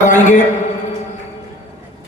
आएंगे।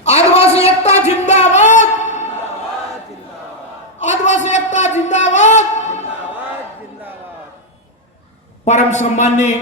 आदिवासी एकता जिंदाबाद, आदिवासी एकता जिंदाबाद। परम सम्मान्य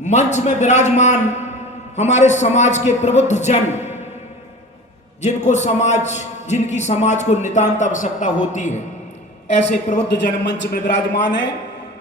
मंच में विराजमान हमारे समाज के प्रबुद्ध जन, जिनकी समाज को नितांत आवश्यकता होती है, ऐसे प्रबुद्ध जन मंच में विराजमान है।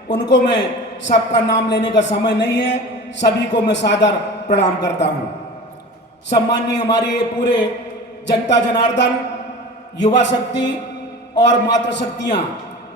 उनको मैं सबका नाम लेने का समय नहीं है, सभी को मैं सादर प्रणाम करता हूं। सम्मानीय हमारे पूरे जनता जनार्दन, युवा शक्ति और मातृशक्तियां,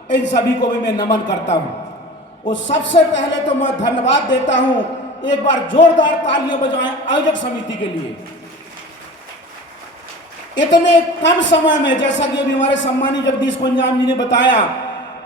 इन सभी को भी मैं नमन करता हूं। और सबसे पहले तो मैं धन्यवाद देता हूं, एक बार जोरदार तालियां बजाएं आयोजक समिति के लिए। इतने कम समय में, जैसा कि अभी हमारे सम्मानीय जगदीश कुंजाम जी ने बताया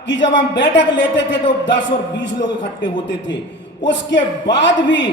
कि जब हम बैठक लेते थे तो 10 और 20 लोग इकट्ठे होते थे, उसके बाद भी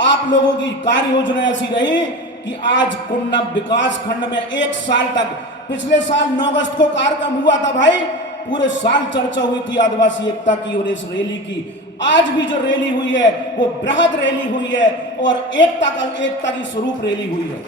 आप लोगों की कार्य योजना ऐसी रही कि आज कुन्नम विकास खंड में 1 साल तक, पिछले साल 9 अगस्त को कार्यक्रम हुआ था भाई, पूरे साल चर्चा हुई थी आदिवासी एकता की और इस रैली की। आज भी जो रैली हुई है वो बृहद रैली हुई है और एकता की स्वरूप रैली हुई है।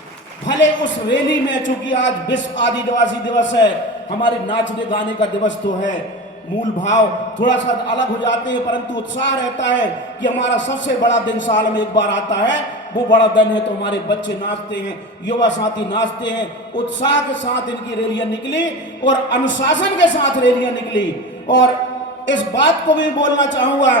भले उस रैली में, चूंकि आज विश्व आदिवासी दिवस है, हमारे नाचने गाने का दिवस तो है, मूल भाव थोड़ा सा अलग हो जाते हैं, परंतु उत्साह रहता है कि हमारा सबसे बड़ा दिन साल में एक बार आता है। वो बड़ा दिन है तो हमारे बच्चे नाचते हैं, युवा साथी नाचते हैं। उत्साह के साथ इनकी रैलियां निकली और अनुशासन के साथ रैलियां निकली। और इस बात को भी बोलना चाहूंगा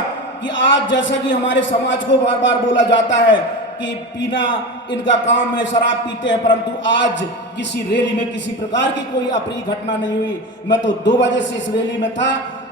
कि आज, जैसा कि हमारे समाज को बार बार बोला जाता है कि पीना इनका काम है, शराब पीते हैं, परंतु आज किसी रैली में किसी प्रकार की कोई अप्रिय घटना नहीं हुई। मैं तो 2 बजे से इस रैली में था।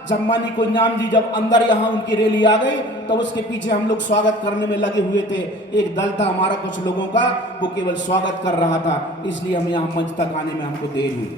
सम्मानी कुंजाम जी जब अंदर यहाँ उनकी रैली आ गई तो उसके पीछे हम लोग स्वागत करने में लगे हुए थे। एक दल था हमारा कुछ लोगों का, वो केवल स्वागत कर रहा था, इसलिए हम यहाँ मंच तक आने में हमको देर हुई।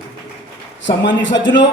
सम्मानीय सज्जनों,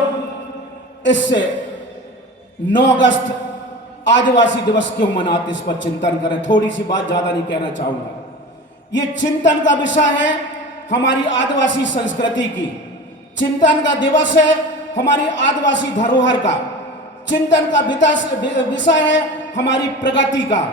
इससे 9 अगस्त आदिवासी दिवस क्यों मनाते, इस पर चिंतन करें। थोड़ी सी बात, ज्यादा नहीं कहना चाहूंगा। ये चिंतन का विषय है हमारी आदिवासी संस्कृति की, चिंतन का दिवस है हमारी आदिवासी धरोहर का, चिंतन का विषय है हमारी प्रगति का।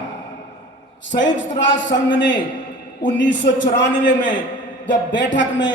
संयुक्त राष्ट्र संघ ने 1994 में जब बैठक में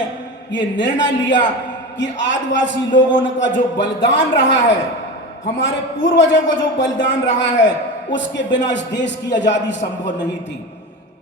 ये निर्णय लिया कि आदिवासी लोगों का जो बलिदान रहा है, हमारे पूर्वजों का जो बलिदान रहा है, उसके बिना इस देश की आजादी संभव नहीं थी।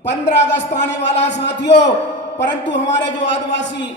15 अगस्त आने वाला है साथियों, परंतु हमारे जो आदिवासी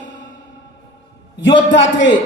योद्धा थे,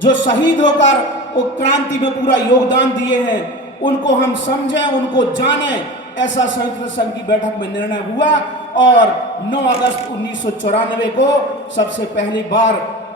जो शहीद होकर वो क्रांति में पूरा योगदान दिए हैं, उनको हम समझें, उनको जानें, ऐसा संयुक्त संघ की बैठक में निर्णय हुआ। और 9 अगस्त 1994 को सबसे पहली बार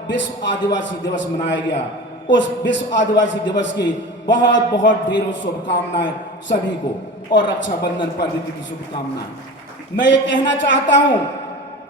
विश्व आदिवासी दिवस मनाया गया। उस विश्व आदिवासी दिवस की बहुत बहुत ढेरों शुभकामनाएं सभी को, और रक्षाबंधन पर्व की शुभकामनाएं। मैं ये कहना चाहता हूं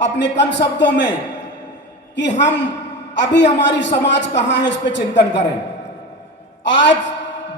अपने कम शब्दों में कि हम अभी, हमारी समाज कहां है, इस पे चिंतन करें। आज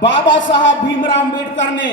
बाबा साहब भीमराव अंबेडकर ने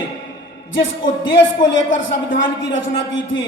जिस उद्देश्य को लेकर संविधान की रचना की थी,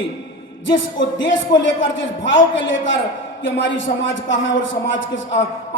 जिस उद्देश्य को लेकर, जिस भाव के लेकर कि हमारी समाज कहां है और समाज के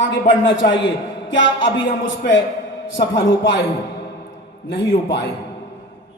आगे बढ़ना चाहिए, क्या अभी हम उस पर सफल हो पाए हो? नहीं हो पाए।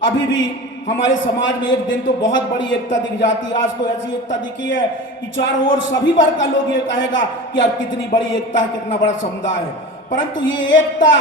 अभी भी हमारे समाज में एक दिन तो बहुत बड़ी एकता दिख जाती है। आज तो ऐसी एकता दिखी है कि चारों ओर सभी वर्ग का लोग ये कहेगा कि यार कितनी बड़ी एकता है, कितना बड़ा समुदाय है। परंतु ये एकता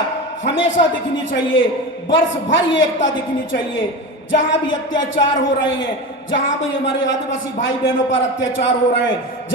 हमेशा दिखनी चाहिए, वर्ष भर ये एकता दिखनी चाहिए। जहां भी अत्याचार हो रहे हैं, जहां भी हमारे आदिवासी भाई बहनों पर अत्याचार हो रहे हैं,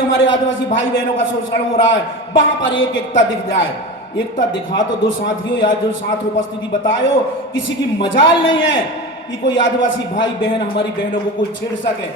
हमारे आदिवासी भाई बहनों का शोषण हो रहा है, वहां पर एक एकता दिख जाए। एकता दिखा तो दो साथियों, या जो साथ उपस्थिति बताए, किसी की मजाल नहीं है कि कोई आदिवासी भाई बहन हमारी बहनों को कोई छेड़ सके,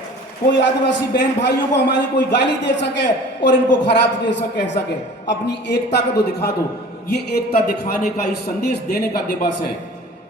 कोई आदिवासी बहन भाइयों को हमारी कोई गाली दे सके और इनको खराब कह सके। अपनी एकता को तो दिखा दो। ये एकता दिखाने का, इस संदेश देने का दिवस है।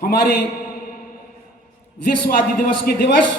हमारे विश्व आदि दिवस के दिवस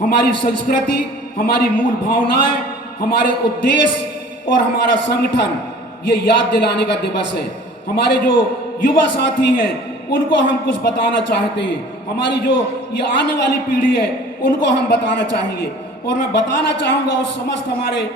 हमारी संस्कृति, हमारी मूल भावनाएं, हमारे उद्देश्य और हमारा संगठन, ये याद दिलाने का दिवस है। हमारे जो युवा साथी हैं उनको हम कुछ बताना चाहते हैं, हमारी जो ये आने वाली पीढ़ी है उनको हम बताना चाहिए। और मैं बताना चाहूँगा उस समस्त हमारे,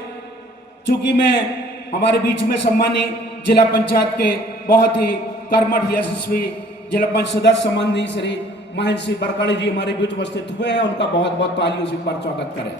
चूँकि मैं हमारे बीच में सम्मानित जिला पंचायत के बहुत ही कर्मठ यशस्वी जिला पंचायत सदस्य सम्माननीय श्री महर्षि बरकड़े जी हमारे बीच उपस्थित हुए हैं, उनका बहुत बहुत तालियों से पर स्वागत करें।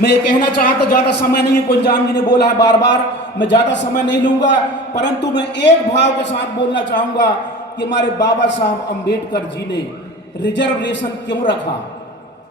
मैं ये कहना चाहता, ज्यादा समय नहीं है, कुंजाम जी ने बोला है बार बार, मैं ज्यादा समय नहीं लूंगा, परंतु मैं एक भाव के साथ बोलना चाहूंगा कि हमारे बाबा साहब अंबेडकर जी ने रिजर्वेशन क्यों रखा,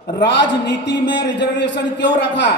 राजनीति में रिजर्वेशन क्यों रखा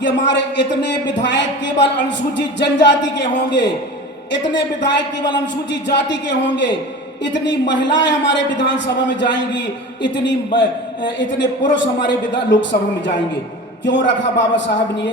कि हमारे इतने विधायक केवल अनुसूचित जनजाति के होंगे, इतने विधायक केवल अनुसूचित जाति के होंगे, इतनी महिलाएं हमारे विधानसभा में जाएंगी, इतने पुरुष हमारे लोकसभा में जाएंगे। क्यों रखा बाबा साहब ने?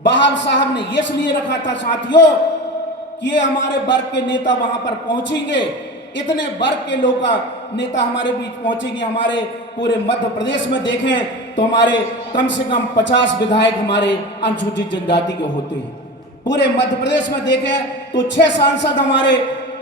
बाबा साहब ने इसलिए रखा था साथियों कि ये हमारे वर्ग के नेता वहां पर पहुंचेंगे, इतने वर्ग के लोग का नेता हमारे बीच पहुंचेंगे। हमारे पूरे मध्य प्रदेश में देखें तो हमारे कम से कम 50 विधायक हमारे अनुसूचित जनजाति के होते हैं। पूरे मध्य प्रदेश में देखें तो 6 सांसद हमारे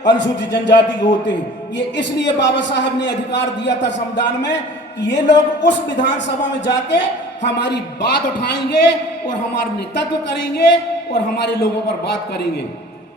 अनुसूचित जनजाति के होते हैं। ये इसलिए बाबा साहब ने अधिकार दिया था संविधान में कि ये लोग उस विधानसभा में जाके हमारी बात उठाएंगे और हमारा नेतृत्व करेंगे और हमारे लोगों पर बात करेंगे।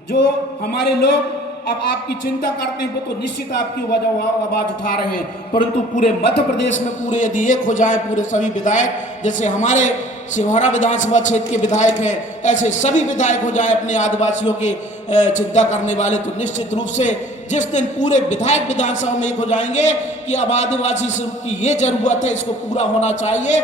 जो हमारे लोग अब आपकी चिंता करते हैं वो तो निश्चित आपकी आवाज उठा रहे हैं, परंतु पूरे मध्य प्रदेश में पूरे यदि एक हो जाए पूरे सभी विधायक, जैसे हमारे सिहोरा विधानसभा क्षेत्र के विधायक हैं, ऐसे सभी विधायक हो जाए अपने आदिवासियों की चिंता करने वाले, तो निश्चित रूप से जिस दिन पूरे विधायक विधानसभा में एक हो जाएंगे कि अब आदिवासी की ये जरूरत है, इसको पूरा होना चाहिए,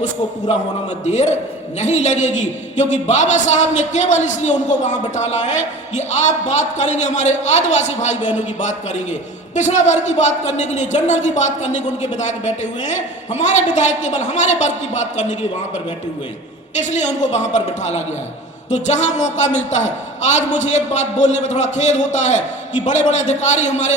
उसको पूरा होने में देर नहीं लगेगी। क्योंकि बाबा साहब ने केवल इसलिए उनको वहां बिठाला है कि आप बात करेंगे, हमारे आदिवासी भाई बहनों की बात करेंगे, पिछड़ा वर्ग की बात करने के लिए, जनरल की बात करने के उनके विधायक बैठे हुए हैं, हमारे विधायक केवल हमारे वर्ग की बात करने के लिए वहां पर बैठे हुए हैं, इसलिए उनको वहां पर बिठाला गया है। तो जहां मौका मिलता है, आज मुझे एक बात बोलने में थोड़ा खेद होता है कि बड़े बड़े अधिकारी हमारे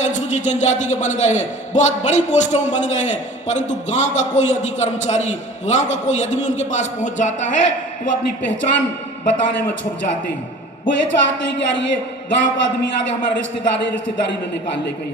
अनुसूचित जनजाति के बन गए हैं, बहुत बड़ी पोस्टों में बन गए हैं, परंतु गांव का कोई कर्मचारी, गांव का कोई आदमी उनके पास पहुंच जाता है तो वो अपनी पहचान बताने में छुप जाते हैं। वो ये चाहते हैं कि यार ये गांव का आदमी आगे हमारा रिश्तेदारी में निकाल ले, कहीं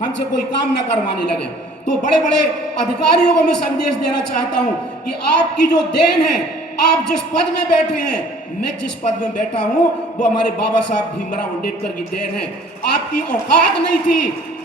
हमसे कोई काम ना करवाने लगे। तो बड़े बड़े अधिकारियों को मैं संदेश देना चाहता हूं कि आपकी जो देन है, आप जिस पद में बैठे हैं, मैं जिस पद में बैठा हूं वो हमारे बाबा साहब भीमराव अंबेडकर की देन है। आपकी औकात नहीं थी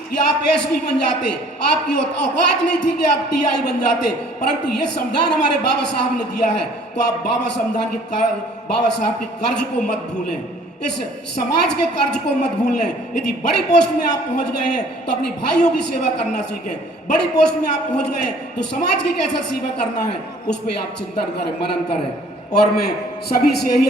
कि आप एसपी बन जाते, आपकी औकात नहीं थी कि आप टीआई बन जाते, परंतु ये संविधान हमारे बाबा साहब ने दिया है, तो आप बाबा साहब के कर्ज को मत भूलें, इस समाज के कर्ज को मत भूलें। यदि बड़ी पोस्ट में आप पहुंच गए हैं तो अपनी भाइयों की सेवा करना सीखें, बड़ी पोस्ट में आप पहुंच गए तो समाज की कैसा सेवा करना है उस पर आप चिंतन करें, मनन करें। और मैं सभी से यही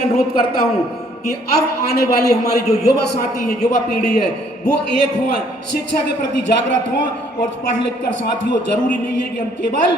अनुरोध करता हूं कि अब आने वाले हमारी जो युवा साथी है, युवा पीढ़ी है, वो एक हो, शिक्षा के प्रति जागृत हो, और पढ़ लिख कर साथियों जरूरी नहीं है कि हम केवल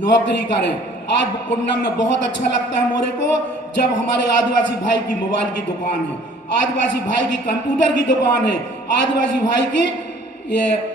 नौकरी करें। आज कुंडम में बहुत अच्छा लगता है मोरे को जब हमारे आदिवासी भाई की मोबाइल की दुकान है, आदिवासी भाई की कंप्यूटर की दुकान है, आदिवासी भाई की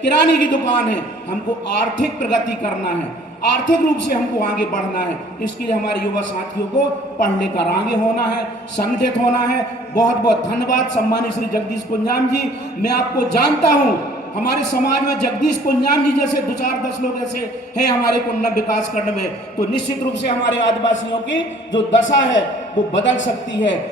किराने की दुकान है। हमको आर्थिक प्रगति करना है, आर्थिक रूप से हमको आगे बढ़ना है, इसके लिए हमारे युवा साथियों को पढ़ लेकर आगे होना है, संगठित होना है। बहुत बहुत धन्यवाद सम्मानित श्री जगदीश कुंजाम जी। मैं आपको जानता हूं हमारे समाज में जगदीश कुंजाम जी जैसे 2-4-10 लोग ऐसे हैं हमारे कुंडम विकास खंड में, तो निश्चित रूप से हमारे आदिवासियों की जो दशा है वो बदल सकती है,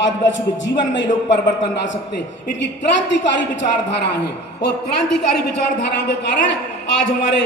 आदिवासियों के जीवन में लोग परिवर्तन ला सकते हैं। इनकी क्रांतिकारी विचारधारा है और क्रांतिकारी विचारधाराओं के कारण आज हमारे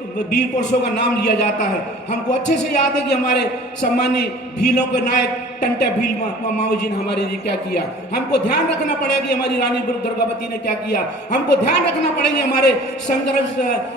वीर पुरुषों का नाम लिया जाता है। हमको अच्छे से याद है कि हमारे सम्मानीय भीलों के नायक टंटे भील माऊ जी ने हमारे लिए क्या किया। हमको ध्यान रखना पड़ेगा कि हमारी रानी दुर्गावती ने क्या किया। हमको ध्यान रखना पड़ेगा हमारे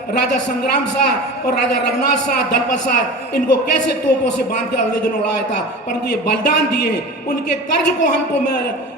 राजा संग्राम शाह और राजा रघुनाथ शाह, दलपत शाह, इनको कैसे तोपों से बांध के अगले दिन उड़ाया था, परंतु ये बलिदान दिए हैं। उनके कर्ज को हमको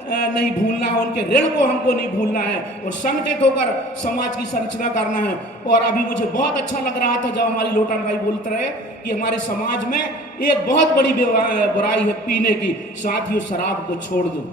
नहीं भूलना है, उनके ऋण को हमको नहीं भूलना है और संगठित होकर समाज की संरचना करना है। और अभी मुझे बहुत अच्छा लग रहा था जब हमारी लोटन भाई बोलते रहे कि हमारे समाज में एक बहुत बड़ी बुराई है पीने की। साथियों, शराब को छोड़ दो,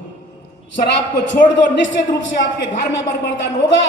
शराब को छोड़ दो। निश्चित रूप से आपके घर में परिवर्तन होगा,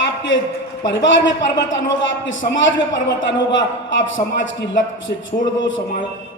आपके परिवार में परिवर्तन होगा, आपके समाज में परिवर्तन होगा। आप समाज की लत से छोड़ दो,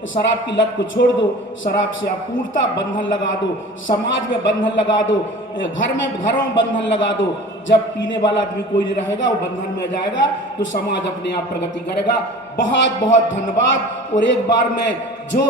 शराब की लत को छोड़ दो, शराब से आप पूर्णतः बंधन लगा दो, समाज में बंधन लगा दो, घरों में बंधन लगा दो। जब पीने वाला आदमी कोई नहीं रहेगा, वो बंधन में जाएगा तो समाज अपने आप प्रगति करेगा। बहुत बहुत धन्यवाद। और एक बार मैं जो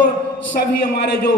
सभी हमारे जो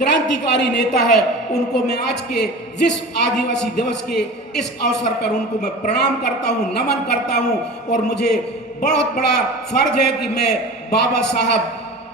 क्रांतिकारी नेता है, उनको मैं आज के जिस आदिवासी दिवस के इस अवसर पर उनको मैं प्रणाम करता हूं, नमन करता हूं। और मुझे बहुत बड़ा फर्ज है कि मैं बाबा साहब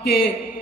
के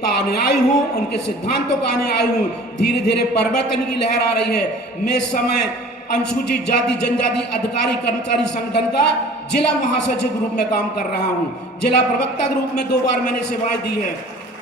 अनुयायी हूं, उनके सिद्धांतों का अनुयायी हूं। धीरे धीरे परिवर्तन की लहर आ रही है। मैं समय अनुसूचित जाति जनजाति अधिकारी कर्मचारी संगठन का जिला महासचिव के रूप में काम कर रहा हूं। जिला प्रवक्ता के रूप में 2 बार मैंने सेवाएं दी है।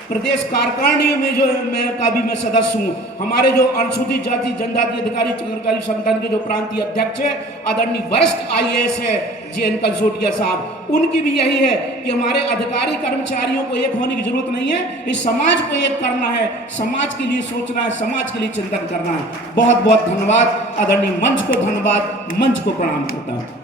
प्रदेश कार्यकारिणी में जो मैं सदस्य हूं। हमारे जो अनुसूचित जाति जनजाति अधिकारी कर्मचारी संगठन के जो प्रांतीय अध्यक्ष है आदरणीय वरिष्ठ IAS है JN कंसोटिया साहब, उनकी भी यही है कि हमारे अधिकारी कर्मचारियों को एक होने की जरूरत नहीं है, इस समाज को एक करना है, समाज के लिए सोचना है, समाज के लिए चिंतन करना है। बहुत बहुत धन्यवाद। आदरणीय मंच को धन्यवाद, मंच को प्रणाम करता हूं।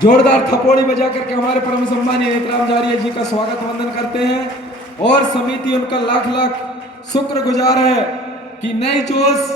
जोरदार थपोड़ी बजा करके हमारे परम सम्मानीय नेतराम जारिया जी का स्वागत वंदन करते हैं। और समिति उनका लाख लाख शुक्रगुजार है कि नई जोश,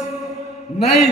नई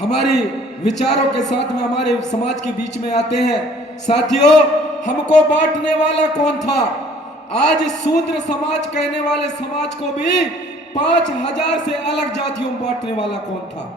हमारी विचारों के साथ में हमारे समाज के बीच में आते हैं। साथियों, हमको बांटने वाला कौन था? आज शूद्र समाज कहने वाले समाज को भी 5000 से अलग जातियों में बांटने वाला कौन था?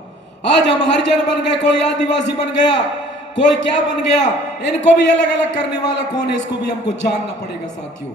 आज हम हरिजन बन गए, कोई आदिवासी बन गया, कोई क्या बन गया। इनको भी अलग अलग करने वाला कौन है, इसको भी हमको जानना पड़ेगा साथियों।